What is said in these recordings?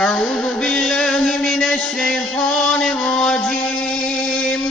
أعوذ بالله من الشيطان الرجيم.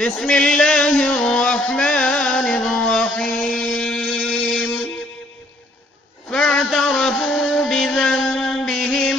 بسم الله الرحمن الرحيم. فاعترفوا بذنبهم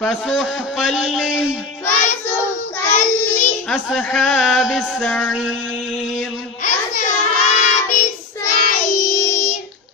فسحقا لأصحاب السعير.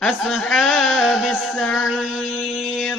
أصحاب السعير.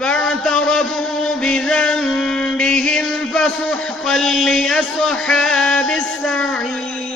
فاعترفوا بذنبهم فسحقا لأصحاب السعير.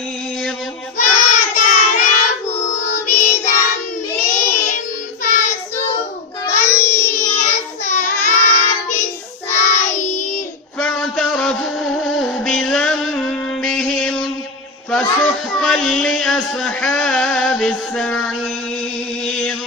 فسحقا لأصحاب السعير.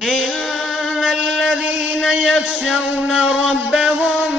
إن الذين يخشون ربهم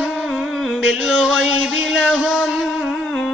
بالغيب لهم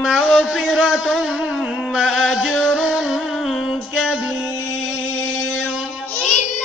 مغفرة وأجر كبير. إن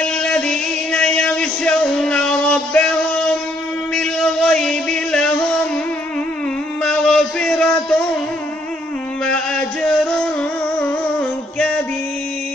الذين يخشون ربهم بالغيب لهم مغفرة وأجر كبير.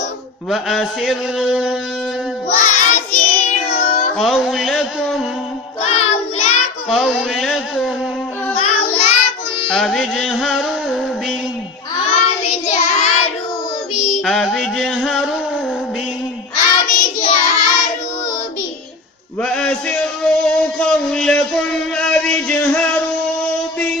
وأسروا قولكم أو اجهروا به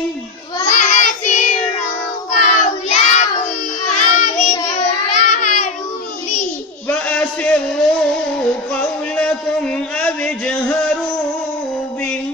وأسروا قولكم أو اجهروا به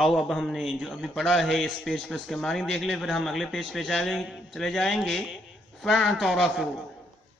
آؤ اب ہم نے جو ابھی پڑھا ہے اس پیج پہ اس کے معنی دیکھ لیں، پھر ہم اگلے پیج پہ چلے جائیں گے. فاعترفوا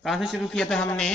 کہاں سے شروع کیا تھا ہم نے؟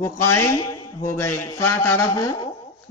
وہ قائل ہو گئے. فاعترفوا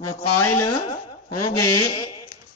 وہ قائل ہو گئے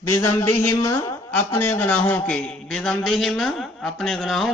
بذنبہم اپنے گناہوں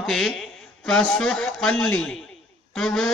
کے فسحقا تو وہ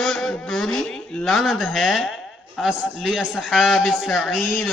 دوری لعنت ہے لأصحاب السعیر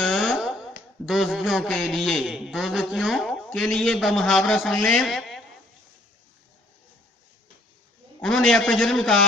دوزخیوں کے لیے. بمحاورہ سن لیں، انہوں نے اپنے جرم کا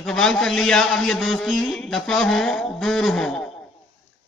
اقبال کر لیا، اب یہ دوستی دفع ہو، دور ہو.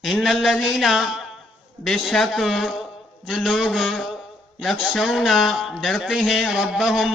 ان الذین بے شک جو لوگ यख्शौना डरते हैं, रब्बहुम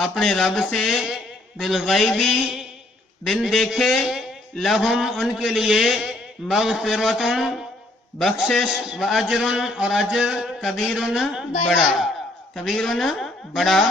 अपने रब से, बिलगैबी बिन देखे, लहुम उनके लिए, मगफिरतुन बख्शिश, व अजरुन और अजर, कबीरुन बड़ा, कबीरुन बड़ा।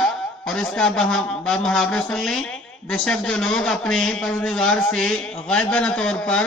और इसका मुहावरा सुन लें, बेशक जो लोग अपने परवरदिगार से गैबन तौर पर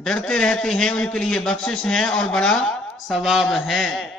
डरते रहते हैं उनके लिए बख्शिश है और बड़ा सवाब है।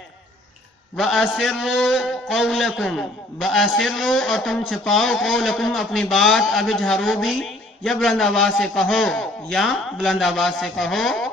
वअसिर्रु कौलकुम, वअसिर्रु और तुम छिपाओ, कौलकुम अपनी बात, अबिजहरू भी या बुलंद आवाज से कहो, या बुलंद आवाज से कहो,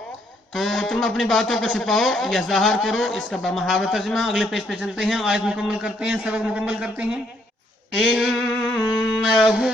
तो तुम अपनी बातों को छिपाओ या ज़ाहिर करो। इसका मुहावरा तर्जुमा अगले पेज पे चलते हैं, आयत मुकम्मल करते हैं, सबक मुकम्मल करते हैं। इन्नहु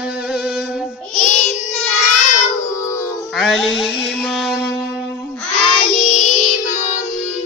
अलीमुम,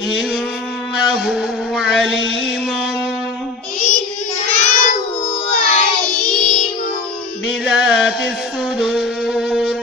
इन्नहु अलीमुम बिज़ातिस सुदूर,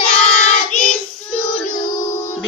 बिज़ातिस सुदूर,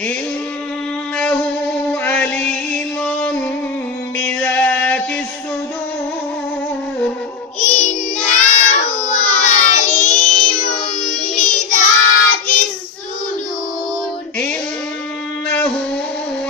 इन्नहु अलीमुम बिज़ातिस सुदूर, इन्नहु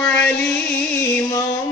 अलीमुम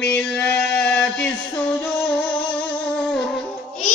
बिज़ातिस सुदूर।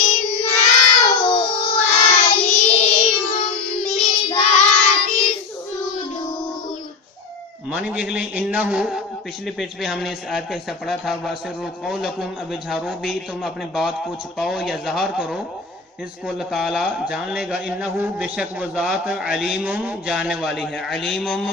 मानी देख लें, इन्नहु पिछले पेज पे हमने इस आयत का हिस्सा पढ़ा था, वासिर्रु कौलकुम अबिजहरू भी, तुम अपनी बात को छुपाओ या ज़ाहिर करो, इसको अल्लाह ताला जान लेगा। इन्नहु बेशक वो ज़ात, अलीमुम जानने वाली है, अलीमुम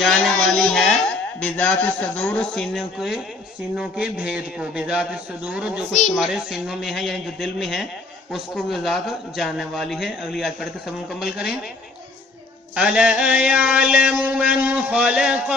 जानने वाली है, बिज़ातिस सुदूर सीनों के भेद को, बिज़ातिस सुदूर जो कुछ तुम्हारे सीनों में है यानी जो दिल में है उसको भी ज़ात जानने वाली है। अगली आयत पढ़ के सब मुकम्मल करें। अला यअलमु मन खलक़,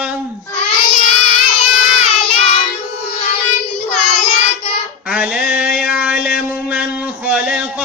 अला यअलमु मन खलक़,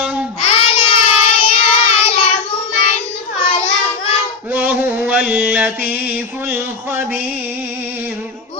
व हुवल लतीफुल खबीर, व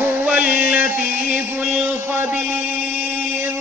हुवल लतीफुल खबीर,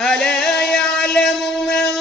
अला यअलमु मन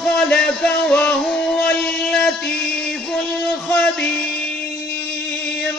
खलक़ व हुवल लतीफुल खबीर।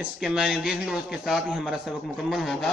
इसके मायने देख लो, उसके साथ ही हमारा सबक मुकम्मल होगा।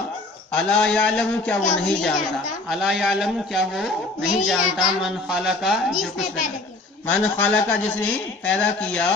अला यालमु क्या वो नहीं जानता, अला यालमु क्या वो नहीं जानता, मन खालका जो कुछ पैदा, मन खालका जिसने पैदा किया,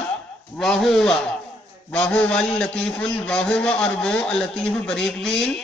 वहुवा वहुवल लतीफुल, वहुवा और वो अल लतीफ बरीक बीन,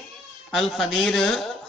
अल खबीर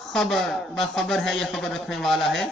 खबर बखबर है या खबर रखने वाला है।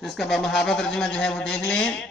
तो इसका मुहावरा तर्जुमा जो है वो देख लें।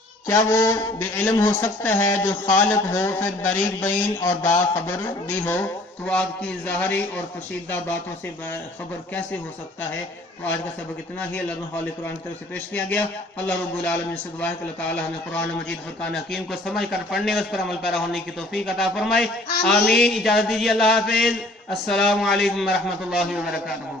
क्या वो बेइल्म हो सकता है जो खालिक हो फिर बरीक बीन और बाखबर भी हो, तो आपकी ज़ाहरी और पोशीदा बातों से खबर कैसे हो सकता है। तो आज का सबक इतना ही। अल्लाह कुरान की तरफ से पेश किया गया। अल्लाह रब्बुल आलमीन से दुआ है कि अल्लाह ताला हमें कुरान मजीद फुरकान हकीम को समझ कर पढ़ने उस पर अमल पैरा होने की तौफीक अता फरमाए। आमीन। इजाजत दीजिए, अल्लाह हाफिज। अस्सलामु अलैकुम व रहमतुल्लाहि व बरकातुहू।